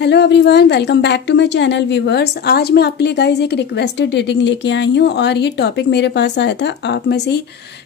Hello everyone, welcome back to my channel viewers. आज मैं आपके लिए गाइज एक रिक्वेस्टेड रीडिंग लेके आई हूँ और ये टॉपिक मेरे पास आया था, आप में से ही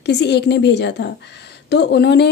किसी एक ने भेजा था। तो उन्होंने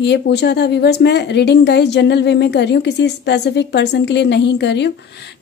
ये पूछा था व्यूवर्स, मैं रीडिंग गाइज जनरल वे में कर रही हूँ, किसी स्पेसिफिक पर्सन के लिए नहीं कर रही हूँ,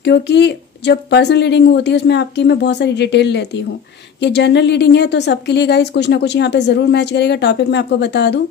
क्योंकि जब पर्सनल रीडिंग होती है उसमें आपकी मैं बहुत सारी डिटेल लेती हूँ। ये जनरल रीडिंग है तो सबके लिए गाइज कुछ ना कुछ यहाँ पे ज़रूर मैच करेगा। टॉपिक मैं आपको बता दूँ,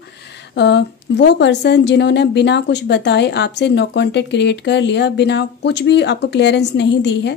वो पर्सन जिन्होंने बिना कुछ बताए आपसे नो कांटेक्ट क्रिएट कर लिया, बिना कुछ भी आपको क्लियरेंस नहीं दी है,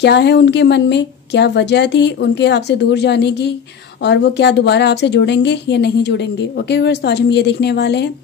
क्या है उनके मन में, क्या वजह थी उनके आपसे दूर जाने की, और वो क्या दोबारा आपसे जुड़ेंगे या नहीं जुड़ेंगे। ओके व्यूअर्स, तो आज हम ये देखने वाले हैं।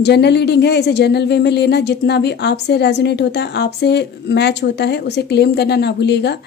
जनरल रीडिंग है, इसे जनरल वे में लेना, जितना भी आपसे रेजोनेट होता है, आपसे मैच होता है, उसे क्लेम करना ना भूलिएगा।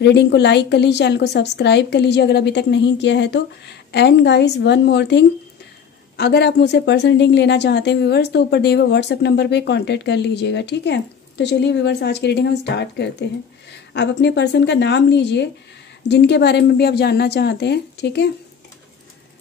रीडिंग को लाइक कर लीजिए, चैनल को सब्सक्राइब कर लीजिए अगर अभी तक नहीं किया है तो। And guys one more thing, अगर आप मुझसे पर्सनल रीडिंग लेना चाहते हैं व्यूवर्स तो ऊपर दिए हुए व्हाट्सएप नंबर पे कांटेक्ट कर लीजिएगा, ठीक है। तो चलिए व्यूवर्स, आज की रीडिंग हम स्टार्ट करते हैं। आप अपने पर्सन का नाम लीजिए जिनके बारे में भी आप जानना चाहते हैं, ठीक है।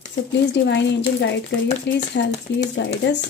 So please divine angel guide करिए, please help, please guide us.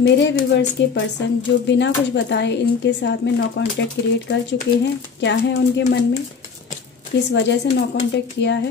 मेरे व्यूवर्स के पर्सन जो बिना कुछ बताए इनके साथ में नो कांटेक्ट क्रिएट कर चुके हैं, क्या है उनके मन में, किस वजह से नो कांटेक्ट किया है,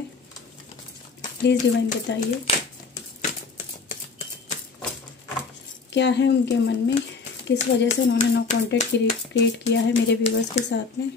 प्लीज़ डिवाइन बताइए। क्या है उनके मन में, किस वजह से उन्होंने नो कांटेक्ट क्रिएट किया है मेरे व्यूवर्स के साथ में।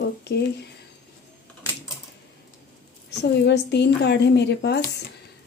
ओके, सो व्यूवर्स 3 कार्ड है मेरे पास,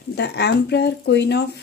the emperor, queen of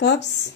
cups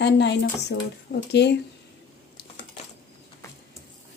and 9 of sword. Okay,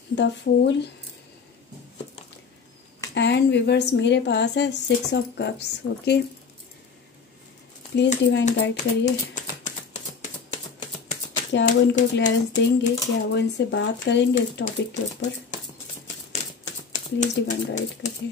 the fool and viewers मेरे पास है 6 of cups. Okay, please divine guide करिए, क्या वो इनको क्लियरेंस देंगे, क्या वो इनसे बात करेंगे इस टॉपिक के ऊपर, प्लीज़ डिवाइन गाइड करिए।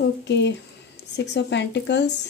Okay, 6 of pentacles,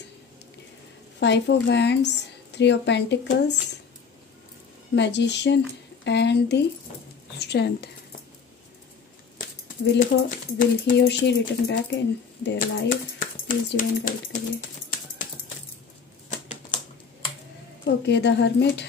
5 of wands, 3 of Pentacles, Magician and the Strength. Will he or she return back in their life? Please divine guide करिए। Okay, the Hermit,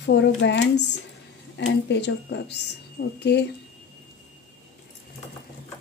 4 of Wands and Page of Cups. Okay,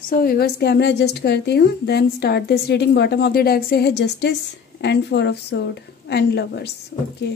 so viewers camera adjust करती हूँ, then start this reading. Bottom of the deck से है justice and 4 of sword and lovers. Okay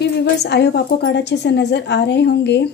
viewers, I hope आपको card अच्छे से नज़र आ रहे होंगे।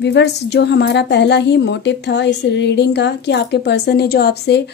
व्यूवर्स, जो हमारा पहला ही मोटिव था इस रीडिंग का कि आपके पर्सन ने जो आपसे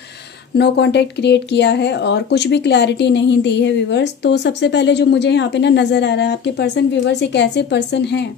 नो कांटेक्ट क्रिएट किया है और कुछ भी क्लैरिटी नहीं दी है व्यूवर्स, तो सबसे पहले जो मुझे यहाँ पे ना नज़र आ रहा है, आपके पर्सन व्यूवर्स एक ऐसे पर्सन हैं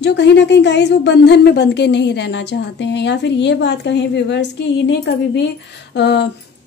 जो कहीं ना कहीं गाइस वो बंधन में बंध के नहीं रहना चाहते हैं, या फिर ये बात कहें व्यूवर्स कि इन्हें कभी भी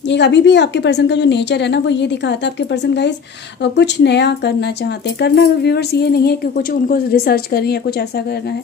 ये अभी भी आपके पर्सन का जो नेचर है ना वो ये दिखाता है, आपके पर्सन गाइस कुछ नया करना चाहते हैं। करना व्यूवर्स ये नहीं है कि कुछ उनको रिसर्च करनी है, कुछ ऐसा करना है।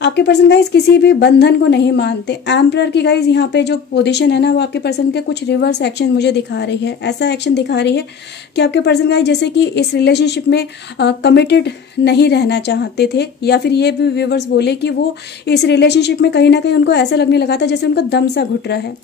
आपके पर्सन गाइस किसी भी बंधन को नहीं मानते। एम्परर की गाइस यहाँ पे जो पोजीशन है ना वो आपके पर्सन के कुछ रिवर्स एक्शन मुझे दिखा रही है। ऐसा एक्शन दिखा रही है कि आपके पर्सन गाइस जैसे कि इस रिलेशनशिप में कमिटेड नहीं रहना चाहते थे, या फिर ये भी व्यूवर्स बोले कि वो इस रिलेशनशिप में कहीं ना कहीं उनको ऐसा लगने लगा था जैसे उनका दम सा घुट रहा है।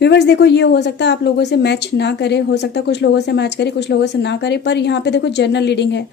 व्यूवर्स देखो, ये हो सकता है आप लोगों से मैच ना करे, हो सकता है कुछ लोगों से मैच करे, कुछ लोगों से ना करे, पर यहाँ पे देखो जनरल रीडिंग है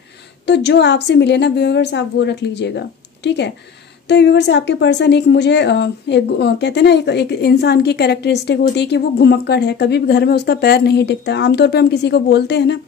तो जो आपसे मिले ना व्यूवर्स आप वो रख लीजिएगा, ठीक है। तो व्यूवर्स आपके पर्सन एक मुझे कहते हैं ना एक इंसान की कैरेक्टरिस्टिक होती है कि वो घुमक्कड़ है, कभी भी घर में उसका पैर नहीं टिकता। आमतौर पे हम किसी को बोलते हैं ना,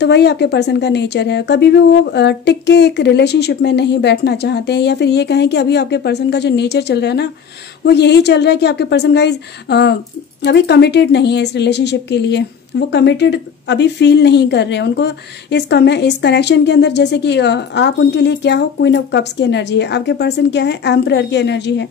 तो वही आपके पर्सन का नेचर है। कभी भी वो टिक के एक रिलेशनशिप में नहीं बैठना चाहते हैं, या फिर ये कहें कि अभी आपके पर्सन का जो नेचर चल रहा है ना वो यही चल रहा है कि आपके पर्सन गाइस अभी कमिटेड नहीं है इस रिलेशनशिप के लिए, वो कमिटेड अभी फील नहीं कर रहे हैं। उनको इस कनेक्शन के अंदर जैसे कि आप उनके लिए क्या हो, क्वीन ऑफ कप्स की एनर्जी है, आपके पर्सन क्या है, एम्परर की एनर्जी है।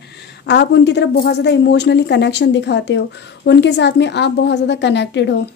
आप उनकी तरफ बहुत ज़्यादा इमोशनली कनेक्शन दिखाते हो, उनके साथ में आप बहुत ज़्यादा कनेक्टेड हो।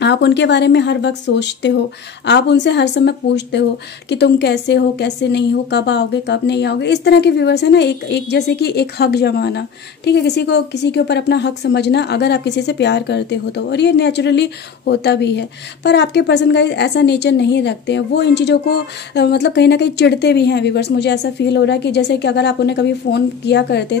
आप उनके बारे में हर वक्त सोचते हो, आप उनसे हर समय पूछते हो कि तुम कैसे हो, कैसे नहीं हो, कब आओगे, कब नहीं आओगे। इस तरह के व्यूवर्स है ना, एक जैसे कि एक हक जमाना, ठीक है, किसी के ऊपर अपना हक समझना अगर आप किसी से प्यार करते हो तो, और ये नेचुरली होता भी है। पर आपके पर्सन का ऐसा नेचर नहीं रखते हैं, वो इन चीज़ों को मतलब कहीं ना कहीं चिढ़ते भी हैं व्यूवर्स। मुझे ऐसा फील हो रहा है कि जैसे कि अगर आप उन्हें कभी फ़ोन किया करते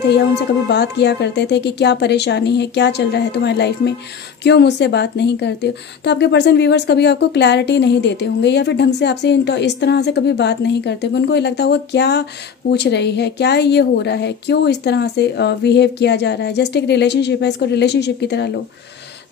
थे या उनसे कभी बात किया करते थे कि क्या परेशानी है, क्या चल रहा है तुम्हारी लाइफ में, क्यों मुझसे बात नहीं करते हो, तो आपके पर्सन व्यूवर्स कभी आपको क्लैरिटी नहीं देते होंगे या फिर ढंग से आपसे इस तरह से कभी बात नहीं करते होंगे। उनको ये लगता होगा क्या पूछ रही है, क्या ये हो रहा है, क्यों इस तरह से बिहेव किया जा रहा है, जस्ट एक रिलेशनशिप है, इसको रिलेशनशिप की तरह लो।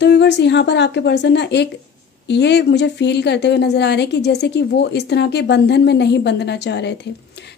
तो व्यूवर्स यहाँ पर आपके पर्सन ना एक ये मुझे फील करते हुए नजर आ रहे हैं कि जैसे कि वो इस तरह के बंधन में नहीं बंधना चाह रहे थे,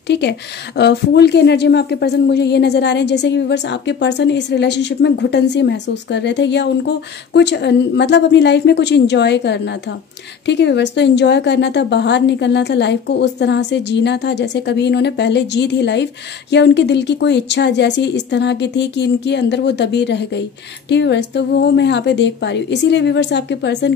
ठीक है। फूल की एनर्जी में आपके पर्सन मुझे ये नजर आ रहे हैं जैसे कि व्यूअर्स आपके पर्सन इस रिलेशनशिप में घुटन सी महसूस कर रहे थे या उनको कुछ मतलब अपनी लाइफ में कुछ इंजॉय करना था, ठीक है व्यूअर्स। तो इंजॉय करना था, बाहर निकलना था, लाइफ को उस तरह से जीना था जैसे कभी इन्होंने पहले जी थी लाइफ, या उनके दिल की कोई इच्छा जैसी इस तरह की थी कि इनके अंदर वो दबी रह गई, ठीक है व्यूअर्स। तो वो मैं यहाँ पे देख पा रही हूँ। इसीलिए व्यूअर्स आपके पर्सन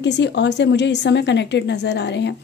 किसी और से मुझे इस समय कनेक्टेड नजर आ रहे हैं।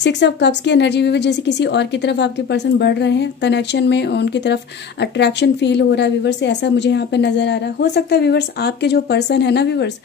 6 ऑफ कप्स की एनर्जी व्यूअर्स जैसे किसी और की तरफ आपके पर्सन बढ़ रहे हैं, कनेक्शन में उनकी तरफ अट्रैक्शन फील हो रहा है व्यूअर्स से, ऐसा मुझे यहाँ पे नजर आ रहा है। हो सकता है व्यूअर्स आपके जो पर्सन है ना व्यूअर्स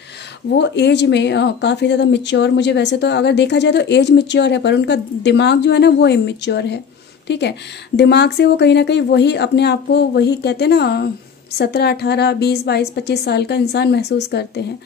वो एज में काफी ज्यादा मिच्योर, मुझे वैसे तो अगर देखा जाए तो एज मिच्योर है पर उनका दिमाग जो है ना वो इमिच्योर है, ठीक है। दिमाग से वो कहीं ना कहीं वही अपने आप को वही कहते हैं ना 17, 18, 20, 22, 25 साल का इंसान महसूस करते हैं।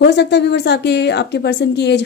हो सकता है व्यूअर्स आपके पर्सन की एज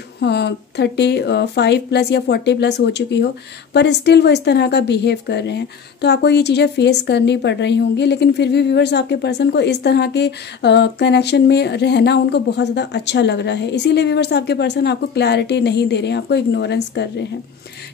35 प्लस या 40 प्लस हो चुकी हो पर स्टिल वो इस तरह का बिहेव कर रहे हैं, तो आपको ये चीज़ें फेस करनी पड़ रही होंगी। लेकिन फिर भी व्यूअर्स आपके पर्सन को इस तरह के कनेक्शन में रहना उनको बहुत ज़्यादा अच्छा लग रहा है। इसीलिए व्यूअर्स आपके पर्सन आपको क्लैरिटी नहीं दे रहे हैं, आपको इग्नोरेंस कर रहे हैं,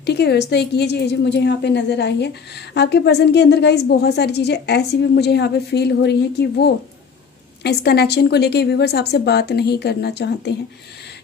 ठीक है व्यूअर्स। तो एक ये चीज़ मुझे यहाँ पे नज़र आई है। आपके पर्सन के अंदर गाइस बहुत सारी चीज़ें ऐसी भी मुझे यहाँ पे फील हो रही हैं कि वो इस कनेक्शन को लेके व्यूवर्स आपसे बात नहीं करना चाहते हैं,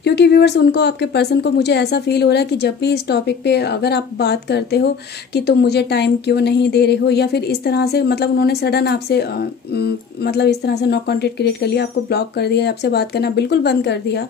क्योंकि व्यूवर्स उनको आपके पर्सन को मुझे ऐसा फील हो रहा है कि जब भी इस टॉपिक पे अगर आप बात करते हो कि तुम मुझे टाइम क्यों नहीं दे रहे हो या फिर इस तरह से मतलब उन्होंने सडन आपसे मतलब इस तरह से नो कॉन्टेक्ट क्रिएट कर लिया, आपको ब्लॉक कर दिया, आपसे बात करना बिल्कुल बंद कर दिया।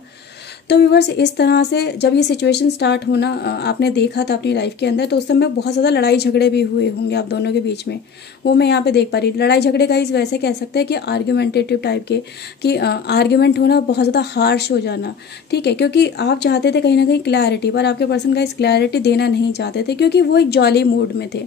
तो व्यूवर्स इस तरह से जब ये सिचुएशन स्टार्ट होना आपने देखा था अपनी लाइफ के अंदर तो उस समय बहुत ज़्यादा लड़ाई झगड़े भी हुए होंगे आप दोनों के बीच में, वो मैं यहाँ पे देख पा रही। लड़ाई झगड़े का इस वैसे कह सकते हैं कि आर्ग्यूमेंटेटिव टाइप के कि आर्ग्यूमेंट होना, बहुत ज़्यादा हार्श हो जाना, ठीक है, क्योंकि आप चाहते थे कहीं ना कहीं क्लैरिटी पर आपके पर्सन का इस क्लैरिटी देना नहीं चाहते थे क्योंकि वो एक जॉली मूड में थे।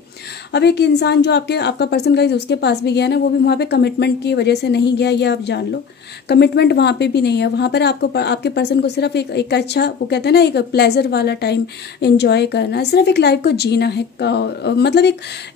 अब एक इंसान जो आपका पर्सन का उसके पास भी गया ना वो भी वहाँ पे कमिटमेंट की वजह से नहीं गया, ये आप जान लो। कमिटमेंट वहाँ पे भी नहीं है, वहाँ पर आपके पर्सन को सिर्फ एक अच्छा वो कहते हैं ना एक प्लेजर वाला टाइम एंजॉय करना है, सिर्फ एक लाइफ को जीना है, मतलब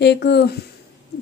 एक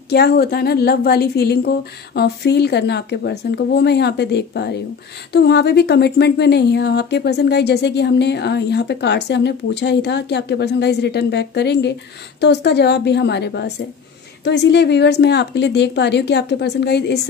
क्या होता है ना लव वाली फीलिंग को फील करना आपके पर्सन को, वो मैं यहाँ पे देख पा रही हूँ। तो वहाँ पे भी कमिटमेंट में नहीं है आपके पर्सन गाइस। जैसे कि हमने यहाँ पे कार्ड से हमने पूछा ही था कि आपके पर्सन गाइस रिटर्न बैक करेंगे, तो उसका जवाब भी हमारे पास है। तो इसीलिए व्यूअर्स मैं आपके लिए देख पा रही हूँ कि आपके पर्सन का इस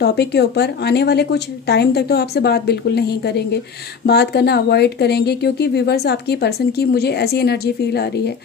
टॉपिक के ऊपर आने वाले कुछ टाइम तक तो आपसे बात बिल्कुल नहीं करेंगे, बात करना अवॉइड करेंगे, क्योंकि व्यूअर्स आपकी पर्सन की मुझे ऐसी एनर्जी फील आ रही है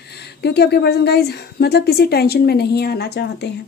क्योंकि आपके पर्सन का मतलब किसी टेंशन में नहीं आना चाहते हैं,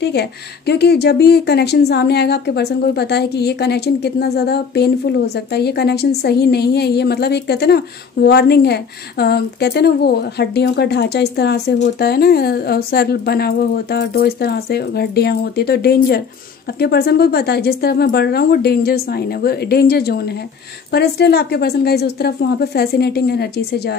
ठीक है। क्योंकि जब भी कनेक्शन सामने आएगा आपके पर्सन को भी पता है कि ये कनेक्शन कितना ज़्यादा पेनफुल हो सकता है, ये कनेक्शन सही नहीं है, ये मतलब एक कहते हैं ना वार्निंग है। कहते हैं ना वो हड्डियों का ढांचा इस तरह से होता है ना, सर बना हुआ होता है, 2 इस तरह से हड्डियाँ होती है, तो डेंजर आपके पर्सन को भी पता है जिस तरफ मैं बढ़ रहा हूँ वो डेंजर साइन है, वो डेंजर जोन है। पर स्टिल आपके पर्सन गाइस उस तरफ वहाँ पे फैसिनेटिंग एनर्जी से जा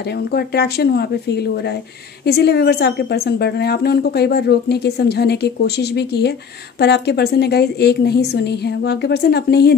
रहे हैं, उनको अट्रैक्शन वहाँ पे फील हो रहा है, इसीलिए व्यूअर्स आपके पर्सन बढ़ रहे हैं। आपने उनको कई बार रोकने की समझाने की कोशिश भी की है पर आपके पर्सन ने गाइस एक नहीं सुनी है। वो आपके पर्सन अपनी ही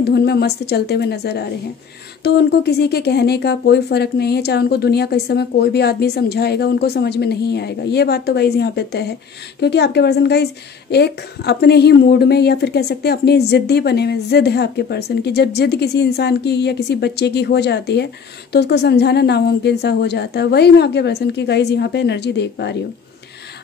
धुन में मस्त चलते हुए नजर आ रहे हैं। तो उनको किसी के कहने का कोई फर्क नहीं है, चाहे उनको दुनिया का इस समय कोई भी आदमी समझाएगा उनको समझ में नहीं आएगा, ये बात तो गाइज यहाँ पे तय है। क्योंकि आपके पर्सन गाइज एक अपने ही मूड में या फिर कह सकते हैं अपनी जिद्दी बने में, जिद है आपके पर्सन की। जब जिद किसी इंसान की या किसी बच्चे की हो जाती है तो उसको समझाना नामुमकिन सा हो जाता है। वही मैं आपके पर्सन की गाइज यहाँ पे एनर्जी देख पा रही हूँ।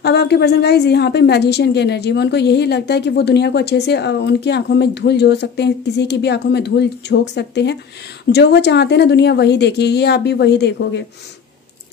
अब आपके पर्सन गाइज यहाँ पे मैजिशियन की एनर्जी में उनको यही लगता है कि वो दुनिया को अच्छे से उनकी आंखों में धूल झोंक सकते हैं, किसी की भी आंखों में धूल झोंक सकते हैं। जो वो चाहते हैं ना दुनिया वही देखिए, ये आप भी वही देखोगे।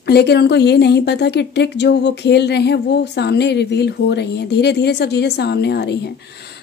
लेकिन उनको ये नहीं पता कि ट्रिक जो वो खेल रहे हैं वो सामने रिवील हो रही हैं, धीरे धीरे सब चीज़ें सामने आ रही हैं।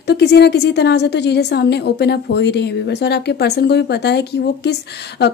तो किसी ना किसी तरह से तो चीज़ें सामने ओपन अप हो ही रही हैं व्यूवर्स, और आपके पर्सन को भी पता है कि वो किस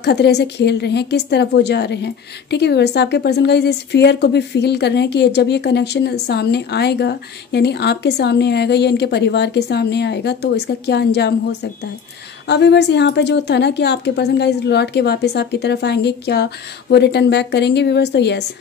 खतरे से खेल रहे हैं, किस तरफ वो जा रहे हैं। ठीक है व्यूवर्स, आपके पर्सन का इस फियर को भी फील कर रहे हैं कि जब ये कनेक्शन सामने आएगा, यानी आपके सामने आएगा या इनके परिवार के सामने आएगा, तो इसका क्या अंजाम हो सकता है। अब व्यूवर्स यहाँ पे जो था ना कि आपके पर्सन का इस लौट के वापस आपकी तरफ आएंगे, क्या वो रिटर्न बैक करेंगे व्यूवर्स, तो यस।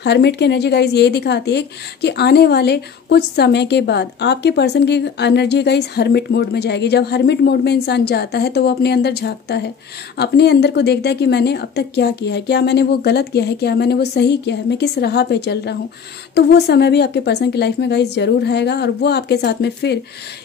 हर्मिट की एनर्जी गाइज यही दिखाती है कि आने वाले कुछ समय के बाद आपके पर्सन की एनर्जी गाइज हर्मिट मोड में जाएगी। जब हर्मिट मोड में इंसान जाता है तो वो अपने अंदर झांकता है, अपने अंदर को देखता है कि मैंने अब तक क्या किया है, क्या मैंने वो गलत किया है, क्या मैंने वो सही किया है, मैं किस राह पे चल रहा हूँ। तो वो समय भी आपके पर्सन की लाइफ में गाइज जरूर आएगा, और वो आपके साथ में फिर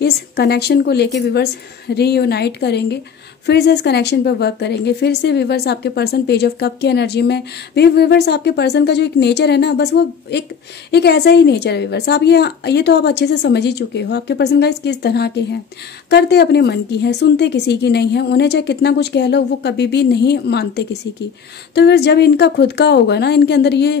इस कनेक्शन को लेके व्यूवर्स रीयूनाइट करेंगे, फिर से इस कनेक्शन पर वर्क करेंगे। फिर से व्यूवर्स आपके पर्सन पेज ऑफ कप की एनर्जी में भी व्यूवर्स आपके पर्सन का जो एक नेचर है ना, बस वो एक ऐसा ही नेचर है व्यूवर्स। आप ये तो आप अच्छे से समझ ही चुके हो आपके पर्सन का किस तरह के हैं। करते अपने मन की हैं, सुनते किसी की नहीं है, उन्हें चाहे कितना कुछ कह लो वो कभी भी नहीं मानते किसी की। तो व्यूवर्स जब इनका खुद का होगा ना, इनके अंदर ये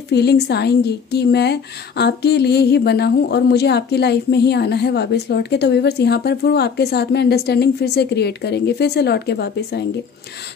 फीलिंग्स आएंगी कि मैं आपके लिए ही बना हूँ और मुझे आपकी लाइफ में ही आना है वापस लौट के, तो व्यूवर्स यहाँ पर वो आपके साथ में अंडरस्टैंडिंग फिर से क्रिएट करेंगे, फिर से लौट के वापस आएंगे।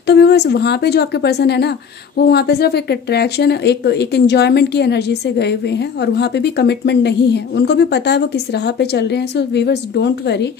तो व्यूवर्स वहाँ पे जो आपके पर्सन है ना, वो वहाँ पे सिर्फ एक अट्रैक्शन, एक एंजॉयमेंट की एनर्जी से गए हुए हैं, और वहाँ पे भी कमिटमेंट नहीं है। उनको भी पता है वो किस राह पे चल रहे हैं। सो व्यूवर्स डोंट वरी,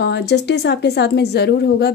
जस्टिस आपके साथ में ज़रूर होगा।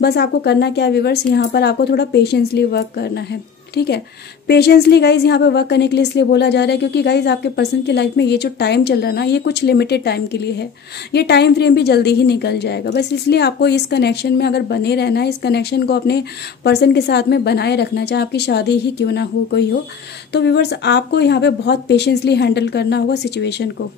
बस आपको करना क्या है व्यूवर्स, यहाँ पर आपको थोड़ा पेशेंसली वर्क करना है। ठीक है, पेशेंसली गाइज यहाँ पे वर्क करने के लिए इसलिए बोला जा रहा है क्योंकि गाइज आपके पर्सन की लाइफ में ये जो टाइम चल रहा है ना, ये कुछ लिमिटेड टाइम के लिए है। ये टाइम फ्रेम भी जल्दी ही निकल जाएगा। बस इसलिए आपको इस कनेक्शन में अगर बने रहना है, इस कनेक्शन को अपने पर्सन के साथ में बनाए रखना, चाहे आपकी शादी ही क्यों ना हो कोई हो, तो व्यूवर्स आपको यहाँ पे बहुत पेशेंसली हैंडल करना होगा सिचुएशन को।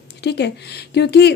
ठीक है, क्योंकि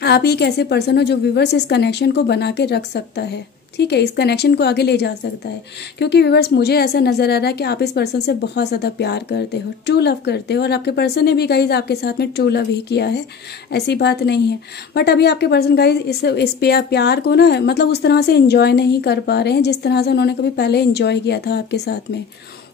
आप एक ऐसे पर्सन हो जो व्यूवर्स इस कनेक्शन को बना के रख सकता है। ठीक है, इस कनेक्शन को आगे ले जा सकता है, क्योंकि व्यूवर्स मुझे ऐसा नजर आ रहा है कि आप इस पर्सन से बहुत ज़्यादा प्यार करते हो, ट्रू लव करते हो, और आपके पर्सन ने भी गाइज आपके साथ में ट्रू लव ही किया है, ऐसी बात नहीं है। बट अभी आपके पर्सन गाइज इस प्यार को ना मतलब उस तरह से एंजॉय नहीं कर पा रहे हैं जिस तरह से उन्होंने कभी पहले एंजॉय किया था आपके साथ में।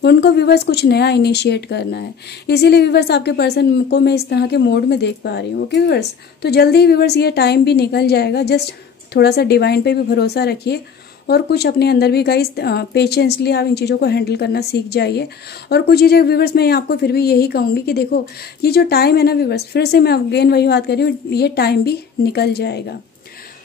उनको व्यूवर्स कुछ नया इनिशिएट करना है, इसीलिए व्यूवर्स आपके पर्सन को मैं इस तरह के मोड में देख पा रही हूँ। ओके व्यूवर्स, तो जल्दी व्यूवर्स ये टाइम भी निकल जाएगा। जस्ट थोड़ा सा डिवाइन पे भी भरोसा रखिए, और कुछ अपने अंदर भी गाइस पेशेंसली आप इन चीज़ों को हैंडल करना सीख जाइए। और कुछ चीज़ें व्यूवर्स मैं आपको फिर भी यही कहूँगी कि देखो ये जो टाइम है ना व्यूवर्स, फिर से मैं अगेन वही बात कर रही हूँ, ये टाइम भी निकल जाएगा।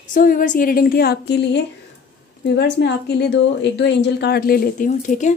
सो व्यूवर्स ये रीडिंग थी आपके लिए। व्यूवर्स मैं आपके लिए एक दो एंजल कार्ड ले लेती हूँ। ठीक है,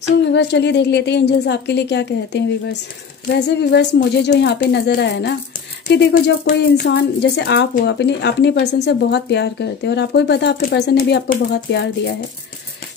सो व्यूवर्स चलिए देख लेते हैं एंजल्स आपके लिए क्या कहते हैं व्यूवर्स। वैसे व्यूवर्स मुझे जो यहाँ पे नज़र आया ना कि देखो जब कोई इंसान जैसे आप हो अपने पर्सन से बहुत प्यार करते हो, और आपको भी पता आपके पर्सन ने भी आपको बहुत प्यार दिया है।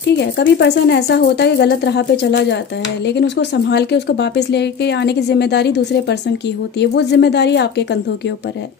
ठीक है, कभी पर्सन ऐसा होता है कि गलत राह पे चला जाता है, लेकिन उसको संभाल के उसको वापस लेके आने की जिम्मेदारी दूसरे पर्सन की होती है। वो जिम्मेदारी आपके कंधों के ऊपर है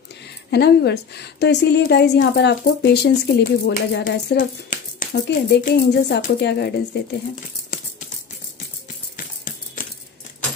ना व्यूवर्स। तो इसीलिए गाइज यहाँ पर आपको पेशेंस के लिए भी बोला जा रहा है सिर्फ। ओके, देखते हैं एंजल्स आपको क्या गाइडेंस देते हैं।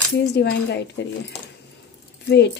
प्लीज डिवाइन गाइड करिए। वेट,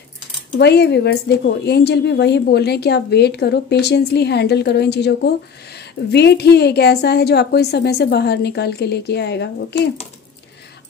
वही है व्यूवर्स, देखो एंजल भी वही बोल रहे हैं कि आप वेट करो, पेशेंसली हैंडल करो इन चीज़ों को। वेट ही एक ऐसा है जो आपको इस समय से बाहर निकाल के लेके आएगा। ओके,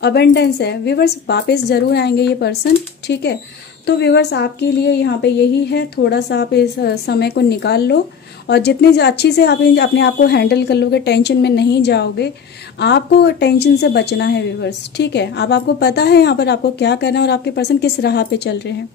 अबंडेंस है व्यूवर्स, वापस जरूर आएंगे ये पर्सन। ठीक है, तो व्यूवर्स आपके लिए यहाँ पे यही है, थोड़ा सा आप इस समय को निकाल लो, और जितनी अच्छी से आप अपने आप को हैंडल कर लोगे, टेंशन में नहीं जाओगे। आपको टेंशन से बचना है व्यूवर्स। ठीक है, अब आपको पता है यहाँ पर आपको क्या करना है और आपके पर्सन किस राह पे चल रहे हैं,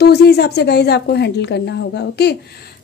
तो उसी हिसाब से गाइज आपको हैंडल करना होगा। ओके,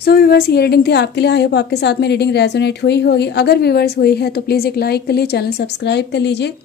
सो व्यूवर्स ये रीडिंग थी आपके लिए। आई होप आपके साथ में रीडिंग रेजोनेट हुई होगी। अगर व्यूवर्स हुई है तो प्लीज़ एक लाइक कर लीजिए, चैनल सब्सक्राइब कर लीजिए।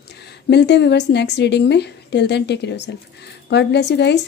मिलते हैं व्यूवर्स नेक्स्ट रीडिंग में। Till then take care yourself, God bless you guys,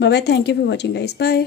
bye bye, thank you for watching guys, bye.